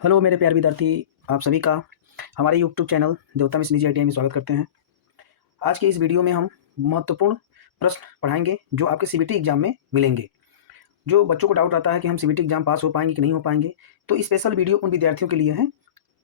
Hello मेरे प्यारे विद्यार्थी, आप सभी का हमारे यूट्यूब चैनल देवता मिशन निजी ITI में स्वागत करते हैं। आज के इस वीडियो में हम महत्वपूर्ण प्रश्न पढ़ाएंगे जो आपके CBT एग्जाम में मिलेंगे। जो बच्चों को डाउट रहता है कि हम CBT एग्जाम पास हो पाएंगे कि नहीं हो पाएंगे, तो स्पेशल वीडियो उन विद्यार्थियों के लिए है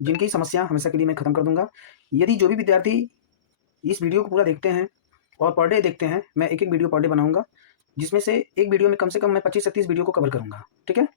जिनकी समस्या हमेशा के लिए मैं खत्म कर दूंगा। यदि जो भी विद्यार्थी इस वीडियो को पूरा देखते हैं और पर डे देखते हैं, मैं एक एक वीडियो पर डे बनाऊंगा, जिसमें से एक वीडियो में कम से कम मैं 25 से 30 वीडियो को कवर करूंगा। ठीक है,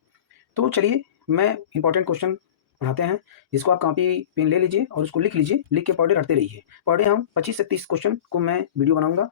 तो चलिए मैं इंपॉर्टेंट क्वेश्चन पढ़ाते हैं, जिसको आप कॉपी पेन ले लीजिए और उसको लिख लीजिए। लिख के पर डे रटते रहिए। पर डे हम 25 से 30 क्वेश्चन को मैं वीडियो बनाऊंगा,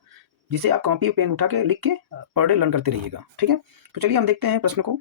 जिसे आप कॉपी पेन उठा के लिख के पर डे लर्न करते रहिएगा। ठीक है, तो चलिए हम देखते हैं प्रश्न को।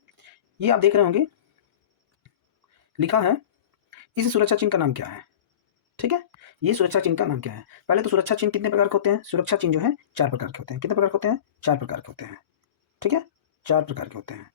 ये आप देख रहे होंगे, लिखा है इस सुरक्षा चिन्ह का नाम क्या है। ठीक है, ये सुरक्षा चिन्ह का नाम क्या है। पहले तो सुरक्षा चिन्ह कितने प्रकार के होते हैं? सुरक्षा चिन्ह जो है 4 प्रकार के होते हैं। कितने प्रकार के होते हैं? 4 प्रकार के होते हैं। ठीक है, 4 प्रकार के होते हैं।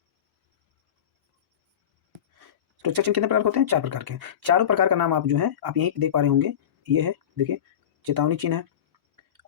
सुरक्षा चिन्ह कितने प्रकार के होते हैं? 4 प्रकार के हैं। चारों प्रकार का नाम आप जो है आप यहीं पे देख पा रहे होंगे। ये है, देखिए, चेतावनी चिन्ह है,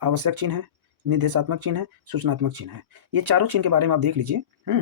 आवश्यक चिन्ह है, निर्देशात्मक चिन्ह है, सूचनात्मक चिन्ह है। ये चारों चिन्ह के बारे में आप देख लीजिए।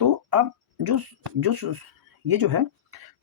तो अब जो जो ये जो है,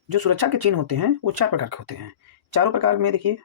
जो सुरक्षा के चिन्ह होते हैं वो 4 प्रकार के होते हैं। चारों प्रकार में देखिए,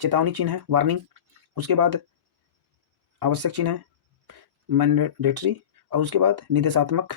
चेतावनी चिन्ह है, वार्निंग, उसके बाद आवश्यक चिन्ह है, मैंडेटरी, और उसके बाद निर्देशात्मक।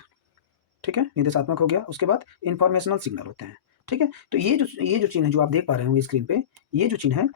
ठीक है, निर्देशात्मक हो गया। उसके बाद इंफॉर्मेशनल सिग्नल होते हैं। ठीक है, तो ये जो चिन्ह है जो आप देख पा रहे होंगे स्क्रीन पे, ये जो चिन्ह है,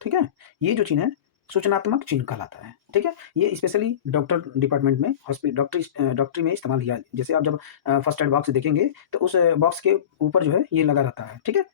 ठीक है, ये जो चिन्ह है सूचनात्मक चिन्ह कहलाता है। ठीक है, ये स्पेशली डॉक्टर डिपार्टमेंट में, हॉस्पिटल डॉक्टरी में इस्तेमाल किया। जैसे आप जब फर्स्ट एड बॉक्स देखेंगे तो उस बॉक्स के ऊपर जो है ये लगा रहता है। ठीक है,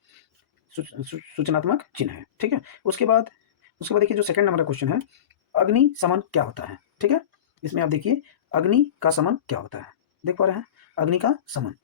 सूचनात्मक चिन्ह है। ठीक है, उसके बाद देखिए, जो सेकंड नंबर का क्वेश्चन है, अग्नि शमन क्या होता है। ठीक है, इसमें आप देखिए, अग्नि का शमन क्या होता है। देख पा रहे हैं, अग्नि का शमन।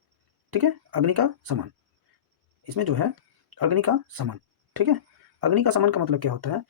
ठीक है, अग्नि का शमन, इसमें जो है अग्नि का शमन। ठीक है, अग्नि का शमन का मतलब क्या होता है।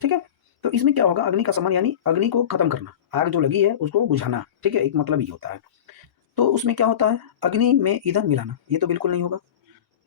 ठीक है, तो इसमें क्या होगा, अग्नि का शमन यानी अग्नि को खत्म करना, आग जो लगी है उसको बुझाना। ठीक है, एक मतलब ये होता है। तो उसमें क्या होता है, अग्नि में ईंधन मिलाना, ये तो बिल्कुल नहीं होगा।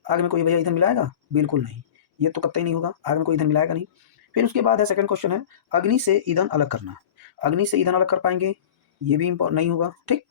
आग में कोई भैया ईंधन मिलाएगा? बिल्कुल नहीं, ये तो कतई नहीं होगा। आग में कोई ईंधन मिलाएगा नहीं। फिर उसके बाद है सेकंड क्वेश्चन है, अग्नि से ईंधन अलग करना। अग्नि से ईंधन अलग कर पाएंगे? ये भी नहीं होगा। ठीक,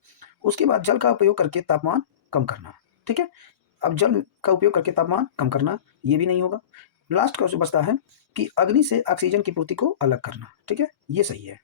उसके बाद जल का उपयोग करके तापमान कम करना। ठीक है, अब जल का उपयोग करके तापमान कम करना, ये भी नहीं होगा। लास्ट क्वेश्चन बचता है कि अग्नि से ऑक्सीजन की पूर्ति को अलग करना। ठीक है, ये सही है।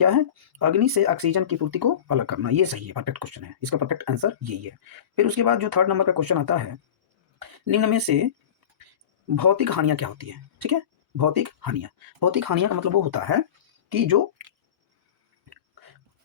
क्या है? अग्नि से ऑक्सीजन की पूर्ति को अलग करना, ये सही है, परफेक्ट क्वेश्चन है, इसका परफेक्ट आंसर यही है। फिर उसके बाद जो थर्ड नंबर का क्वेश्चन आता है, निम्न में से भौतिक हानियां क्या होती है। ठीक है, भौतिक हानियां का मतलब वो होता है कि जो,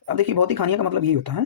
अब देखिए, भौतिक हानियां का मतलब ये होता है,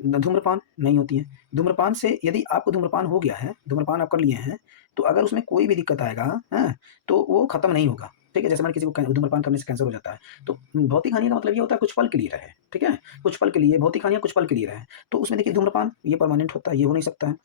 धूम्रपान नहीं होती है। धूम्रपान से, यदि आपको धूम्रपान हो गया है, धूम्रपान आप कर लिए हैं, तो अगर उसमें कोई भी दिक्कत आएगा, है, तो वो खत्म नहीं होगा। ठीक है, जैसे मान किसी को धूम्रपान करने से कैंसर हो जाता है, तो भौतिक हानि का मतलब ये होता है कुछ पल के लिए रहे। ठीक है, कुछ पल के लिए, भौतिक हानियां कुछ पल के लिए रहे। तो उसमें देखिए, धूम्रपान ये परमानेंट होता है, ये हो नहीं सकता है।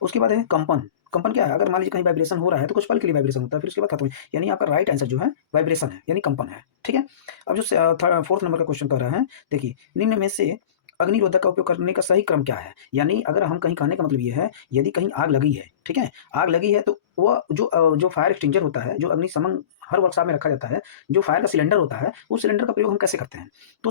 उसके बाद है कंपन। कंपन क्या है? अगर मान लीजिए कहीं वाइब्रेशन हो रहा है तो कुछ पल के लिए वाइब्रेशन होता है, फिर उसके बाद खत्म। यानी आपका राइट आंसर जो है वाइब्रेशन है, यानी कंपन है। ठीक है, अब जो फोर्थ नंबर का क्वेश्चन कर रहा है, देखिए, निम्न में से अग्निरोधक का उपयोग करने का सही क्रम क्या है। यानी अगर हम कहीं, कहने का मतलब ये है, यदि कहीं आग लगी है, ठीक है, आग लगी है, तो वो जो फायर एक्सटिंग्विशर होता है, जो अग्निशमन हर वर्कशॉप में रखा जाता है, जो फायर का सिलेंडर होता है, उस सिलेंडर का प्रयोग हम कैसे करते हैं। तो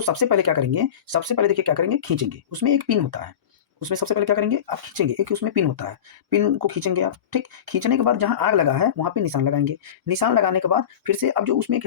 सबसे पहले क्या करेंगे, सबसे पहले देखिए क्या करेंगे, खींचेंगे। उसमें एक पिन होता है, उसमें सबसे पहले क्या करेंगे, आप खींचेंगे, एक उसमें पिन होता है, पिन को खींचेंगे आप। ठीक, खींचने के बाद जहां आग लगा है वहां पे निशान लगाएंगे। निशान लगाने के बाद फिर से, अब जो उसमें एक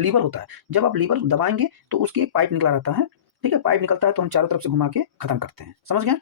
लीवर होता है, जब आप लीवर दबाएंगे तो उसकी एक पाइप निकला रहता है। ठीक है, पाइप निकलता है तो हम चारों तरफ से घुमा के खत्म करते हैं। समझ गए?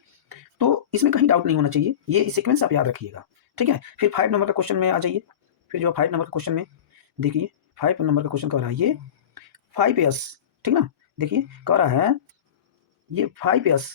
तो इसमें कहीं डाउट नहीं होना चाहिए, ये सीक्वेंस आप याद रखिएगा। ठीक है, फिर 5 नंबर का क्वेश्चन में आ जाइए। फिर जो 5 नंबर का क्वेश्चन में देखिए, 5 नंबर का क्वेश्चन कह रहा है ये 5S। ठीक ना, देखिए कह रहा है ये 5S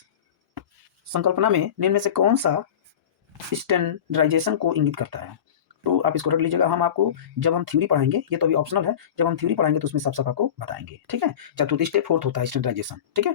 संकल्पना में निम्न में से कौन सा स्टैंडर्डाइजेशन को इंगित करता है। तो आप इसको रख लीजिएगा। हम आपको जब हम थ्योरी पढ़ाएंगे, ये तो अभी ऑप्शनल है, जब हम थ्योरी पढ़ाएंगे तो उसमें सब आपको बताएंगे। ठीक है, चतुर्थ स्टेप फोर्थ होता है स्टैंडर्डाइजेशन। ठीक है,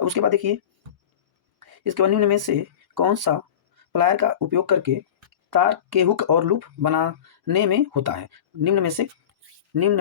अब उसके बाद देखिए, इसके बाद निम्न में से कौन सा प्लायर का उपयोग करके तार के हुक और लूप बनाने में होता है। निम्न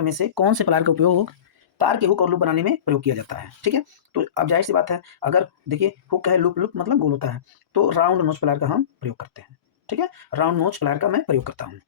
में से कौन से प्लायर का उपयोग तार के हुक और लूप बनाने में प्रयोग किया जाता है। ठीक है, तो अब जाहिर सी बात है, अगर देखिए हुक है, लूप मतलब गोल होता है, तो राउंड नोच प्लायर का हम प्रयोग करते हैं। ठीक है, राउंड नोच प्लायर का मैं प्रयोग करता हूँ।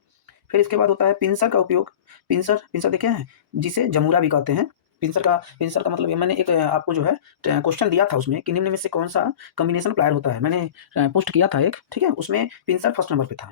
फिर इसके बाद होता है पिंसर का उपयोग। पिंसर देखे हैं, जिसे जमूरा भी कहते हैं। पिंसर का मतलब ये मैंने एक आपको जो है क्वेश्चन दिया था उसमें कि निम्न में से कौन सा कॉम्बिनेशन प्लायर होता है, मैंने पोस्ट किया था एक, ठीक है, उसमें पिंसर फर्स्ट नंबर पे था।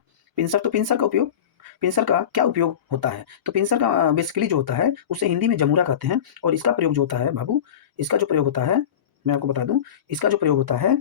पिंसर का क्या उपयोग होता है, तो पिंसर का बेसिकली जो होता है उसे हिंदी में जमूरा कहते हैं, और इसका प्रयोग जो होता है बाबू, इसका जो प्रयोग होता है मैं आपको बता दूं, इसका जो प्रयोग होता है,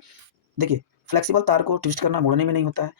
देखिए, फ्लेक्सिबल तार को ट्विस्ट करना मोड़ने में नहीं होता है,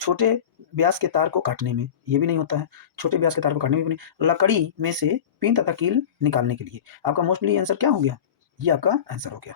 छोटे व्यास के तार को काटने में ये भी नहीं होता है, छोटे व्यास के तार को काटने में भी नहीं, लकड़ी में से पिन तथा कील निकालने के लिए। आपका मोस्टली आंसर क्या हो गया, ये आपका आंसर हो गया,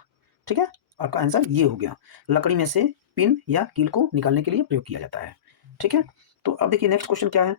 ठीक है, आपका आंसर ये हो गया, लकड़ी में से पिन या कील को निकालने के लिए प्रयोग किया जाता है, ठीक है। तो अब देखिए नेक्स्ट क्वेश्चन क्या है,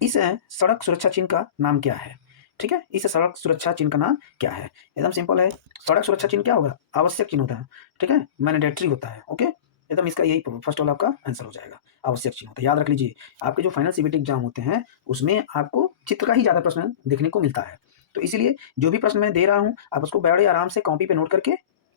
इस सड़क सुरक्षा चिन्ह का नाम क्या है, ठीक है, इस सड़क सुरक्षा चिन्ह का नाम क्या है, एकदम सिंपल है, सड़क सुरक्षा चिन्ह क्या होगा, आवश्यक चिन्ह होता है, ठीक है, मैंडेटरी होता है, ओके, एकदम इसका यही फर्स्ट वाला आपका आंसर हो जाएगा, आवश्यक चिन्ह होता है, याद रख लीजिए, आपके जो फाइनल सीबीटी एग्जाम होते हैं उसमें आपको चित्र का ही ज़्यादा प्रश्न देखने को मिलता है, तो इसीलिए जो भी प्रश्न मैं दे रहा हूँ आप उसको बड़े आराम से कॉपी पे नोट करके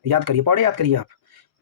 याद करिए, पढ़े याद करिए आप,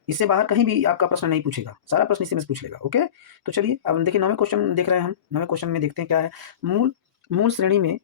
इससे बाहर कहीं भी आपका प्रश्न नहीं पूछेगा, सारा प्रश्न इसी में से पूछ लेगा, ओके। तो चलिए अब देखिए 9वें क्वेश्चन देख रहे हैं हम, 9वें क्वेश्चन में देखते हैं क्या है, मूल मूल श्रेणी में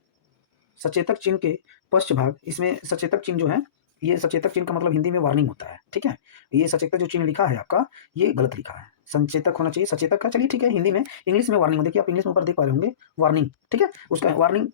सचेतक चिन्ह के पश्च भाग, इसमें सचेतक चिन्ह जो है, ये सचेतक चिन्ह का मतलब हिंदी में वार्निंग होता है, ठीक है, ये सचेतक जो चिन्ह लिखा है आपका ये गलत लिखा है, संचेतक होना चाहिए, सचेतक का, चलिए ठीक है, हिंदी में, इंग्लिश में वार्निंग, देखिए आप इंग्लिश में ऊपर देख पा रहे होंगे वार्निंग, ठीक है, उसका वार्निंग,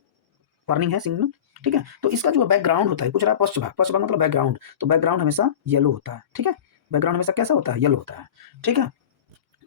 वार्निंग है सिग्नल, ठीक है। तो इसका जो बैकग्राउंड होता है, पूछ रहा है पश्च भाग मतलब बैकग्राउंड, तो बैकग्राउंड हमेशा येलो होता है, ठीक है, बैकग्राउंड हमेशा कैसा होता है, येलो होता है, ठीक है।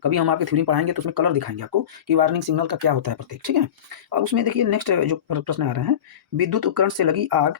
कभी हम आपके थ्योरी पढ़ाएंगे तो उसमें कलर दिखाएंगे आपको कि वार्निंग सिग्नल का क्या होता है प्रत्येक, ठीक है। और उसमें देखिए नेक्स्ट जो प्रश्न आ रहे हैं, विद्युत उपकरण से लगी आग,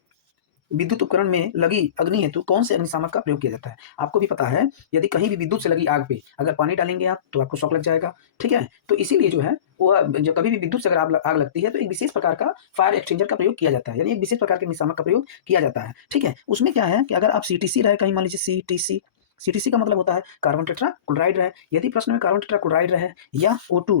विद्युत उपकरण में लगी अग्नि हेतु कौन से अग्निशामक का प्रयोग किया जाता है, आपको भी पता है, यदि कहीं भी विद्युत से लगी आग पे अगर पानी डालेंगे आप तो आपको शॉक लग जाएगा, ठीक है, तो इसीलिए जो है वो जो कभी भी विद्युत से अगर आग लगती है तो एक विशेष प्रकार का फायर एक्सटिंजर का प्रयोग किया जाता है, यानी एक विशेष प्रकार के अग्निशामक का प्रयोग किया जाता है, ठीक है। उसमें क्या है कि अगर आप सीटीसी रहे, कहीं मान लीजिए सीटीसी का मतलब होता है कार्बन टेट्रा क्लोराइड रहे, यदि प्रश्न में कार्बन टेट्रा क्लोराइड रहे या O2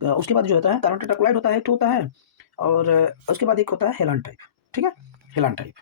उसके बाद जो होता है कार्बन टेट्रा क्लोराइड होता है, एक होता है, और उसके बाद एक होता है हेलान टाइप, ठीक है, हेलान टाइप,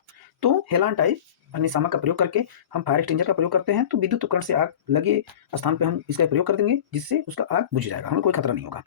तो हेलान टाइप अग्निशामक का प्रयोग करके हम फायर एक्सटिंजर का प्रयोग करते हैं, तो विद्युत उपकरण से आग लगे स्थान पे हम इसका प्रयोग कर देंगे जिससे उसका आग बुझ जाएगा, हमें कोई खतरा नहीं होगा।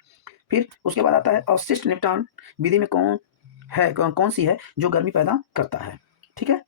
फिर उसके बाद आता है अवशिष्ट निपटान विधि में कौन सी है जो गर्मी पैदा करता है, ठीक है,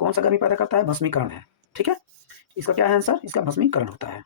कौन सा गर्मी पैदा करता है, भस्मीकरण है, ठीक है, इसका क्या है आंसर, इसका भस्मीकरण होता है,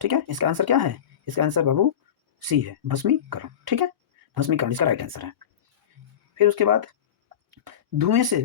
ठीक है, इसका आंसर क्या है, इसका आंसर बाबू सी है, भस्मीकरण, ठीक है, भस्मीकरण इसका राइट आंसर है। फिर उसके बाद धुएं से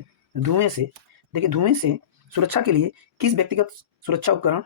देखिए, धुएं से सुरक्षा के लिए किस व्यक्तिगत सुरक्षा उपकरण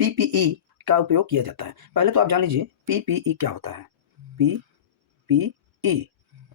पीपीई का उपयोग किया जाता है, पहले तो आप जान लीजिए पीपीई क्या होता है, पीपीई,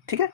ठीक है,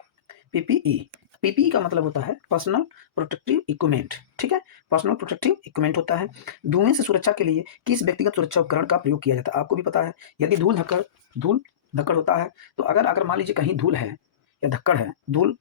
पीपीई का मतलब होता है पर्सनल प्रोटेक्टिव इक्विपमेंट, ठीक है, पर्सनल प्रोटेक्टिव इक्विपमेंट होता है। धुएं से सुरक्षा के लिए किस व्यक्तिगत सुरक्षा उपकरण का प्रयोग किया जाता है, आपको भी पता है, यदि धूल धक्कड़ होता है, तो अगर मान लीजिए कहीं धूल है या धक्कड़ है, धूल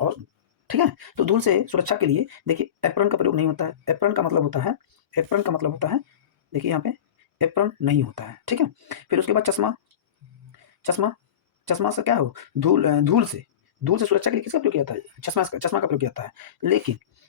और, ठीक है, तो धूल से सुरक्षा के लिए देखिए एप्रन का प्रयोग नहीं होता है, एप्रन का मतलब होता है, देखिए यहाँ पे एप्रन नहीं होता है, ठीक है। फिर उसके बाद चश्मा से क्या हो, धूल से सुरक्षा के लिए किसका प्रयोग किया जाता है, चश्मा का प्रयोग किया जाता है,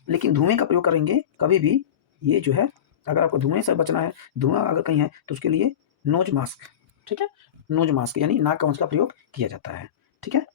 लेकिन धुएं का प्रयोग करेंगे कभी भी, ये जो है अगर आपको धुएं से बचना है, धुआं अगर कहीं है तो उसके लिए नोज मास्क, ठीक है, नोज मास्क यानी नाक कवच का प्रयोग किया जाता है, ठीक है,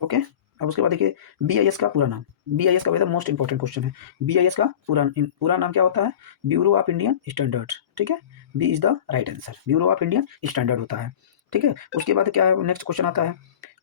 ओके। अब उसके बाद देखिए BIS का पूरा नाम, BIS का वेदर मोस्ट इंपॉर्टेंट क्वेश्चन है, BIS का पूरा नाम क्या होता है, ब्यूरो ऑफ इंडियन स्टैंडर्ड, ठीक है, B is the right answer, bureau of Indian standard होता है, ठीक है। उसके बाद क्या है, नेक्स्ट क्वेश्चन आता है,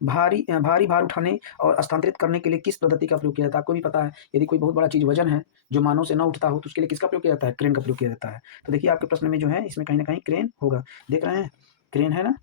भारी भार उठाने और स्थानांतरित करने के लिए किस पद्धति का प्रयोग किया जाता है, आपको भी पता है, यदि कोई बहुत बड़ा चीज वजन है जो मानव से न उठता हो तो उसके लिए किसका प्रयोग किया जाता है, क्रेन का प्रयोग किया जाता है। तो देखिए आपके प्रश्न में जो है इसमें कहीं ना कहीं क्रेन होगा, देख रहे हैं क्रेन है ना,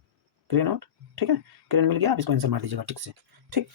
क्रेन आउट, ठीक है, क्रेन मिल गया, आप इसको आंसर मार दीजिएगा ठीक से, ठीक।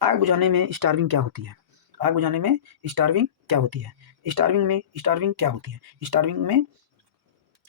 आग बुझाने में स्टार्विंग क्या होती है, आग बुझाने में स्टार्विंग क्या होती है, स्टार्विंग क्या होती है, स्टार्विंग में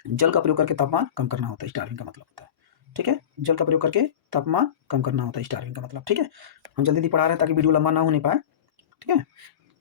जल का प्रयोग करके तापमान कम करना होता है, स्टार्विंग का मतलब होता है, ठीक है, जल का प्रयोग करके तापमान कम करना होता है स्टार्विंग का मतलब, ठीक है। हम जल्दी पढ़ा रहे हैं ताकि वीडियो लंबा ना होने पाए, ठीक है।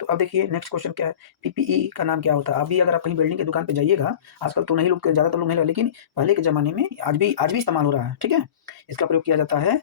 तो अब देखिए नेक्स्ट क्वेश्चन क्या है, पीपीई का नाम क्या होता है, अभी अगर आप कहीं बिल्डिंग की दुकान पे जाइएगा, आजकल तो नहीं लोग, ज़्यादातर लोग नहीं, लेकिन पहले के ज़माने में आज भी इस्तेमाल हो रहा है, ठीक है, इसका प्रयोग किया जाता है,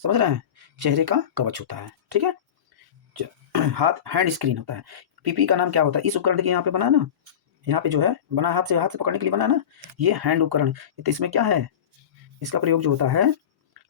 समझ रहे हैं, चेहरे का कवच होता है, ठीक है, हाथ हैंड स्क्रीन होता है। पीपी का नाम क्या होता है, इस उपकरण देखिए यहाँ पे बना ना, यहाँ पे जो है बना, हाथ से पकड़ने के लिए बना ना, ये हैंड उपकरण, तो इसमें क्या है, इसका प्रयोग जो होता है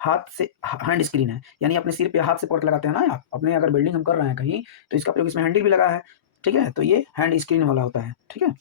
हाथ से हैंड स्क्रीन है, यानी अपने सिर पे हाथ से पकड़ के लगाते हैं ना आप, अपने अगर बिल्डिंग हम कर रहे हैं कहीं तो इसका प्रयोग, इसमें हैंडल भी लगा है, ठीक है, तो ये हैंड स्क्रीन वाला होता है, ठीक है।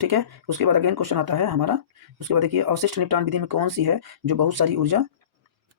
ठीक है, उसके बाद अगेन क्वेश्चन आता है हमारा, उसके बाद देखिए अवशिष्ट निपटान विधि में कौन सी है जो बहुत सारी ऊर्जा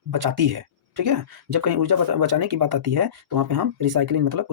बचाती है, ठीक है। जब कहीं ऊर्जा बचाने की बात आती है तो वहाँ पे हम रिसाइकलिंग मतलब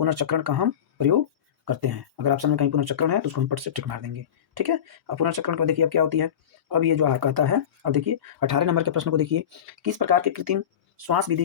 पुनर्चक्रण का हम प्रयोग करते हैं। अगर ऑप्शन में कहीं पुनर्चक्रण है तो उसको हम पट से टिक मार देंगे, ठीक है। अब पुनर्चक्रण का देखिए अब क्या होती है, अब ये जो कहता है, अब देखिए 18 नंबर के प्रश्न को देखिए, किस प्रकार के कृत्रिम श्वास विधि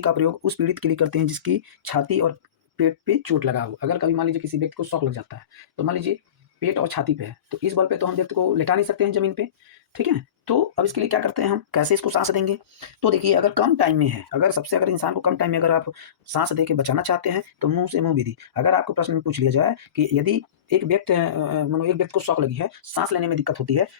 का प्रयोग उस पीड़ित के लिए करते हैं जिसकी छाती और पेट पे चोट लगा हो। अगर कभी मान लीजिए किसी व्यक्ति को शॉक लग जाता है, तो मान लीजिए पेट और छाती पे है, तो इस बल पे तो हम व्यक्ति को लेटा नहीं सकते हैं जमीन पे, ठीक है। तो अब इसके लिए क्या करते हैं हम, कैसे इसको सांस देंगे, तो देखिए अगर कम टाइम में है, अगर इंसान को कम टाइम में अगर आप सांस दे के बचाना चाहते हैं तो मुंह से मुंह विधि। अगर आपको प्रश्न में पूछ लिया जाए कि यदि एक व्यक्ति को शॉक लगी है, सांस लेने में दिक्कत होती है,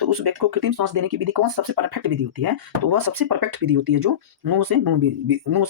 तो उस व्यक्ति को कृत्रिम सांस देने की विधि कौन सबसे परफेक्ट विधि होती है, तो वह सबसे परफेक्ट विधि होती है जो मुंह से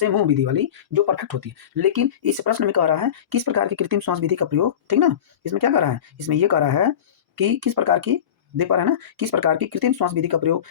मुंह विधि वाली जो परफेक्ट होती है। लेकिन इस प्रश्न में कह रहा है किस प्रकार की कृत्रिम श्वास विधि का प्रयोग, ठीक ना, इसमें क्या कह रहा है, इसमें यह कह रहा है कि किस प्रकार की, देख पा रहे हैं ना, किस प्रकार की कृत्रिम श्वास विधि का प्रयोग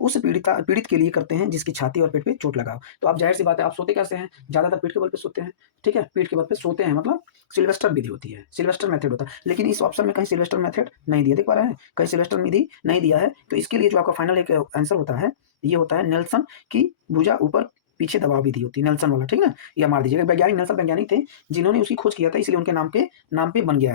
उस पीड़ित के लिए करते हैं जिसकी छाती और पेट पे चोट लगा हो। तो आप जाहिर सी बात है, आप सोते कैसे हैं, ज्यादातर पीठ के बल पे सोते हैं, ठीक है, पीठ के बल पे सोते हैं, मतलब सिल्वेस्टर विधि होती है, सिल्वेस्टर मेथड होता है। लेकिन इस ऑप्शन में कहीं सिल्वेस्टर मेथड नहीं दिया, देख पा रहे हैं, कहीं सिल्वेस्टर विधि नहीं दिया है। तो इसके लिए जो आपका फाइनल एक आंसर होता है, ये होता है नेल्सन की भुजा ऊपर पीछे दबाव विधि होती है, नेल्सन वाला, ठीक ना, या मार दीजिएगा। वैज्ञानिक नेल्सन वैज्ञानिक थे जिन्होंने उसकी खोज किया था, इसलिए उनके नाम पे बन गया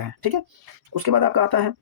है, ठीक है। उसके बाद आपका आता है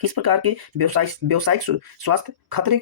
किस प्रकार के व्यवसायिक स्वास्थ्य खतरे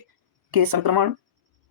के संक्रमण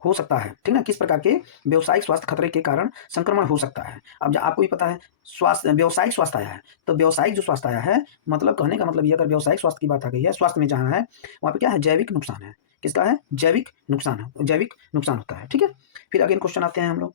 हो सकता है, ठीक ना, किस प्रकार के व्यवसायिक स्वास्थ्य खतरे के कारण संक्रमण हो सकता है। अब आपको भी पता है व्यवसायिक स्वास्थ्य आया है, तो व्यवसायिक जो स्वास्थ्य आया है, मतलब कहने का मतलब ये, अगर व्यवसायिक स्वास्थ्य की बात आ गई है, स्वास्थ्य में जहाँ है वहाँ पे क्या है, जैविक नुकसान है, किसका है, जैविक नुकसान होता है, ठीक है। फिर अगेन क्वेश्चन आते हैं हम लोग,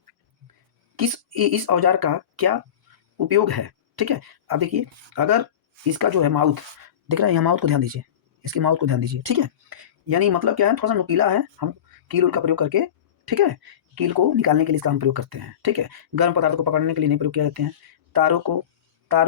इस औजार का क्या उपयोग है, ठीक है। अब देखिए अगर इसका जो है माउथ दिख रहा है, यहाँ माउथ को ध्यान दीजिए, इसकी माउथ को ध्यान दीजिए, ठीक है, यानी मतलब क्या है, थोड़ा सा नुकीला है, हम कील उल का प्रयोग करके, ठीक है, कील को निकालने के लिए इसका हम प्रयोग करते हैं, ठीक है। गर्म पदार्थ को पकड़ने के लिए नहीं प्रयोग किया जाते हैं। तारों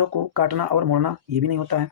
को काटना और मोड़ना ये भी नहीं होता है,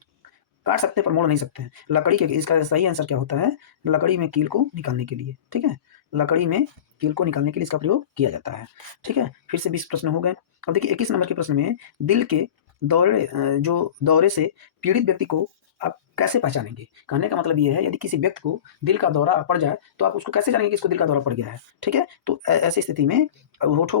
काट सकते हैं पर मोड़ नहीं सकते हैं। लकड़ी के, इसका सही आंसर क्या होता है, लकड़ी में कील को निकालने के लिए, ठीक है, लकड़ी में कील को निकालने के लिए इसका प्रयोग किया जाता है, ठीक है। फिर से 20 प्रश्न हो गए। अब देखिए 21 नंबर के प्रश्न में, दिल के दौरे से पीड़ित व्यक्ति को आप कैसे पहचानेंगे। कहने का मतलब ये है, यदि किसी व्यक्ति को दिल का दौरा पड़ जाए तो आप उसको कैसे जानेंगे कि इसको दिल का दौरा पड़ गया है, ठीक है। तो ऐसी स्थिति में होठों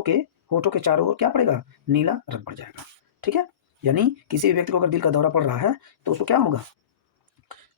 के चारों ओर क्या पड़ेगा, नीला रंग पड़ जाएगा, ठीक है। यानी किसी भी व्यक्ति को अगर दिल का दौरा पड़ रहा है तो उसको क्या होगा,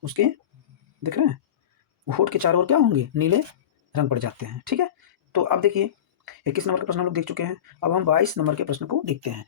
उसके देख रहे हैं होठ के चारों ओर क्या होंगे, नीले रंग पड़ जाते हैं, ठीक है। तो अब देखिए 21 नंबर का प्रश्न हम लोग देख चुके हैं। अब हम 22 नंबर के प्रश्न को देखते हैं।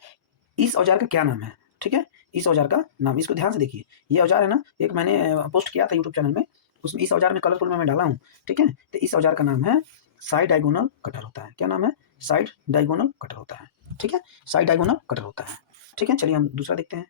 इस औजार का क्या नाम है, ठीक है, इस औजार का नाम, इसको ध्यान से देखिए। ये औजार है ना, एक मैंने पोस्ट किया था यूट्यूब चैनल में, उसमें इस औजार में कलरफुल में मैं डाला हूँ, ठीक है। तो इस औजार का नाम है साइड डायगोनल कटर होता है। क्या नाम है, साइड डायगोनल कटर होता है, ठीक है, साइड डायगोनल कटर होता है, ठीक है। चलिए हम दूसरा देखते हैं,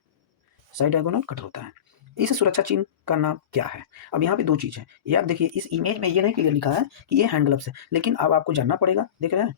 साइड डायगोनल कटर होता है। इस सुरक्षा चिन्ह का नाम क्या है। अब यहाँ पे दो चीज़ है, ये आप देखिए, इस इमेज में ये नहीं क्लियर लिखा है कि ये हैंड ग्लव्स है, लेकिन अब आपको जानना पड़ेगा, देख रहे हैं।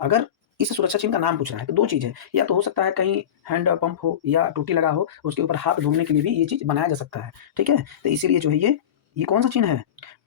अगर इस सुरक्षा चिन्ह का नाम पूछ रहा है तो दो चीज़ है, या तो हो सकता है कहीं हैंड पंप हो या टूटी लगा हो, उसके ऊपर हाथ धोने के लिए भी ये चीज़ बनाया जा सकता है, ठीक है। तो इसीलिए जो है ये कौन सा चिन्ह है,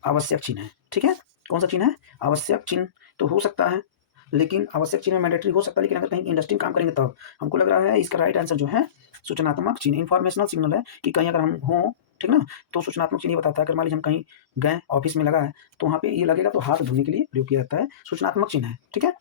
आवश्यक चिन्ह है, ठीक है। कौन सा चिन्ह है, आवश्यक चिन्ह तो हो सकता है, लेकिन आवश्यक चिन्ह मैंडेटरी हो सकता है, लेकिन अगर कहीं इंडस्ट्री में काम करेंगे तब। हमको लग रहा है इसका राइट आंसर जो है सूचनात्मक चिन्ह, इंफॉर्मेशनल सिग्नल है कि कहीं अगर हम हों, ठीक ना, तो सूचनात्मक चिन्ह ये बताता है, अगर मान लीजिए हम कहीं गए, ऑफिस में लगा है तो वहाँ पे ये लगेगा तो हाथ धोने के लिए प्रयोग किया जाता है, सूचनात्मक चिन्ह है, ठीक है।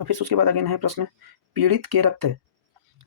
और फिर उसके बाद अगेन है प्रश्न, पीड़ित के रक्त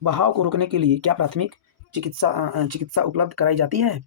बहाव को रोकने के लिए क्या प्राथमिक चिकित्सा उपलब्ध कराई जाती है।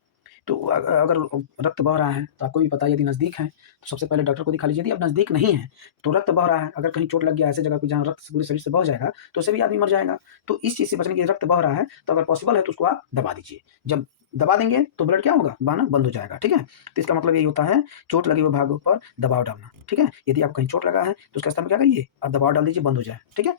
तो अगर रक्त बह रहा है तो आपको भी पता है, यदि नज़दीक है तो सबसे पहले डॉक्टर को दिखा लीजिए। यदि अब नज़दीक नहीं है तो रक्त बह रहा है, अगर कहीं चोट लग गया ऐसे जगह पे जहाँ रक्त पूरे शरीर से बह जाएगा तो उससे भी आदमी मर जाएगा। तो इस चीज़ से बचने के लिए, रक्त बह रहा है तो अगर पॉसिबल है तो उसको आप दबा दीजिए। जब दबा देंगे तो ब्लड क्या होगा, बहना बंद हो जाएगा, ठीक है। तो इसका मतलब यही होता है चोट लगे हुए भागों पर दबाव डालना, ठीक है। यदि आप कहीं चोट लगा है तो उसका इस्तेमाल क्या करिए, आप दबाव डाल दीजिए, बंद हो जाए, ठीक है।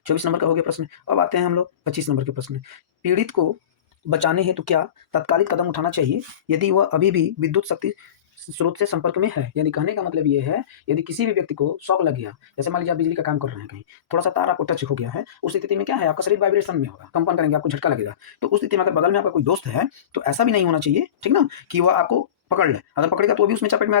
24 नंबर का हो गया प्रश्न। अब आते हैं हम लोग 25 नंबर के प्रश्न। पीड़ित को बचाने हेतु क्या तात्कालिक कदम उठाना चाहिए यदि वह अभी भी विद्युत शक्ति स्रोत से संपर्क में है। यानी कहने का मतलब ये है, यदि किसी भी व्यक्ति को शॉक लग गया, जैसे मान लीजिए आप बिजली का काम कर रहे हैं, कहीं थोड़ा सा तार आपको टच हो गया है, उस स्थिति में क्या है, आपका शरीर वाइब्रेशन में होगा, कंपन करेंगे, आपको झटका लगेगा। तो उस स्थिति में अगर बगल में आपका कोई दोस्त है तो ऐसा भी नहीं होना चाहिए, ठीक ना, कि वह आपको पकड़ ले, अगर पकड़ेगा तो भी उसमें चपेट में आ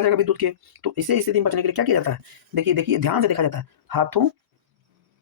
जाएगा विद्युत के। तो इसे स्थिति में बचने के लिए क्या किया जाता है, देखिए देखिए ध्यान से देखा जाता है,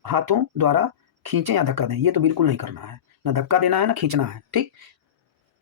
हाथों द्वारा खींचें या धक्का दें, ये तो बिल्कुल नहीं करना है, ना धक्का देना है ना खींचना है, ठीक।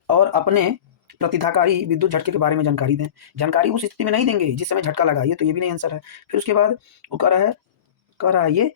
और अपने प्रतिधाकारी विद्युत झटके के बारे में जानकारी दें, जानकारी उस स्थिति में नहीं देंगे जिस समय झटका लगा, ये तो ये भी नहीं आंसर है। फिर उसके बाद वो कह रहा है ये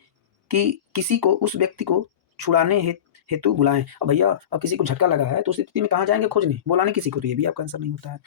कि किसी को उस व्यक्ति को छुड़ाने हेतु बुलाएं। अब भैया अब किसी को झटका लगा है तो उस स्थिति में कहाँ जाएंगे खोजने, बुलाने किसी को, तो ये भी आपका आंसर नहीं होता है,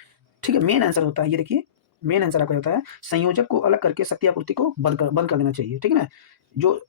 ठीक है। मेन आंसर होता है ये, देखिए मेन आंसर आपका होता है संयोजक को अलग करके शक्ति आपूर्ति को बंद कर देना चाहिए, ठीक है ना। जो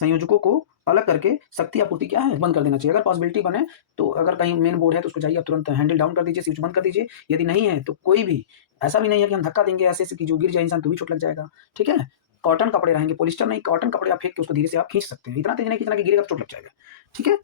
संयोजकों को अलग करके शक्ति आपूर्ति क्या है, बंद कर देना चाहिए। अगर पॉसिबिलिटी बने तो अगर कहीं मेन बोर्ड है तो उसको चाहिए आप तुरंत हैंडल डाउन कर दीजिए, स्विच बंद कर दीजिए। यदि नहीं है तो कोई भी ऐसा भी नहीं है कि हम धक्का देंगे ऐसे कि जो गिर जाए इंसान तो भी चोट लग जाएगा, ठीक है। कॉटन कपड़े रहेंगे, पॉलिस्टर नहीं, कॉटन कपड़े आप फेंक के उसको धीरे से आप खींच सकते हैं, इतना तेज नहीं खींचना कि गिरेगा तो चोट लग जाएगा, ठीक है।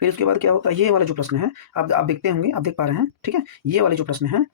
फिर उसके बाद क्या होता है, ये वाला जो प्रश्न है आप देखते होंगे, आप देख पा रहे हैं, ठीक है। ये वाले जो प्रश्न है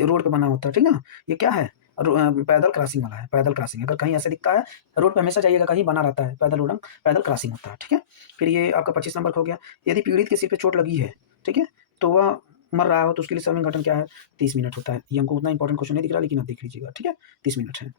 रोड पे बना होता है, ठीक है। ये क्या है, पैदल क्रॉसिंग वाला है, पैदल क्रॉसिंग। अगर कहीं ऐसे दिखता है रोड पे हमेशा जाइएगा, कहीं बना रहता है पैदल रोड, पैदल क्रॉसिंग होता है, ठीक है। फिर ये आपका 25 नंबर का हो गया, यदि पीड़ित के सिर पे चोट लगी है, ठीक है, तो वह मर रहा हो तो उसके लिए समय घंटन क्या है, 30 मिनट होता है। ये हमको उतना इंपॉर्टेंट क्वेश्चन नहीं दिख रहा, लेकिन आप देख लीजिएगा, ठीक है, 30 मिनट है,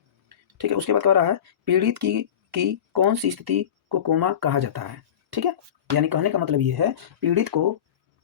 ठीक है। उसके बाद कह रहा है पीड़ित की कौन सी स्थिति को कोमा कहा जाता है, ठीक है। यानी कहने का मतलब ये है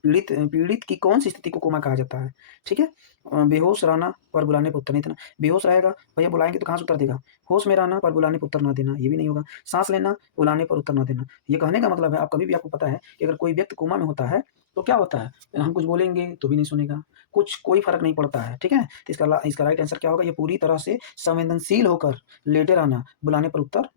पीड़ित की कौन सी स्थिति को कोमा कहा जाता है, ठीक है। बेहोश रहना पर बुलाने पर उत्तर नहीं देना, बेहोश रहेगा भैया बुलाएंगे तो कहाँ से उत्तर देगा, होश में रहना पर बुलाने पर उत्तर ना देना, ये भी नहीं होगा। सांस लेना बुलाने पर उत्तर ना देना, ये कहने का मतलब है आप कभी भी, आपको पता है कि अगर कोई व्यक्ति कोमा में होता है तो क्या होता है, हम कुछ बोलेंगे तो भी नहीं सुनेगा, कोई फर्क नहीं पड़ता है, ठीक है। तो इसका राइट आंसर क्या होगा, ये पूरी तरह से संवेदनशील होकर लेटे रहना, बुलाने पर उत्तर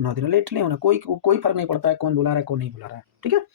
ना देना, लेटने होना, कोई फर्क नहीं पड़ता है कौन बुला रहा है कौन नहीं बुला रहा है, ठीक है।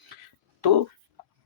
तो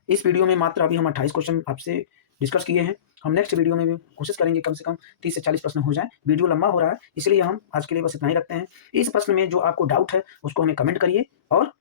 इस वीडियो में मात्र अभी हम 28 क्वेश्चन आपसे डिस्कस किए हैं। हम नेक्स्ट वीडियो में भी कोशिश करेंगे कम से कम 30 से 40 प्रश्न हो जाएं। वीडियो लंबा हो रहा है इसलिए हम आज के लिए बस इतना ही रखते हैं। इस प्रश्न में जो आपको डाउट है उसको हमें कमेंट करिए और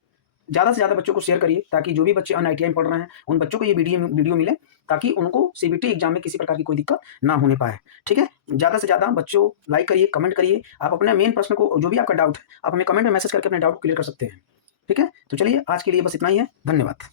ज़्यादा से ज़्यादा बच्चों को शेयर करिए, ताकि जो भी बच्चे IITI में पढ़ रहे हैं उन बच्चों को ये वीडियो मिले, ताकि उनको CBT एग्जाम में किसी प्रकार की कोई दिक्कत ना होने पाए, ठीक है। ज़्यादा से ज़्यादा बच्चों लाइक करिए, कमेंट करिए। आप अपने मेन प्रश्न को, जो भी आपका डाउट है, आप हमें कमेंट में मैसेज करके अपने डाउट को क्लियर कर सकते हैं, ठीक है। तो चलिए आज के लिए बस इतना ही है, धन्यवाद।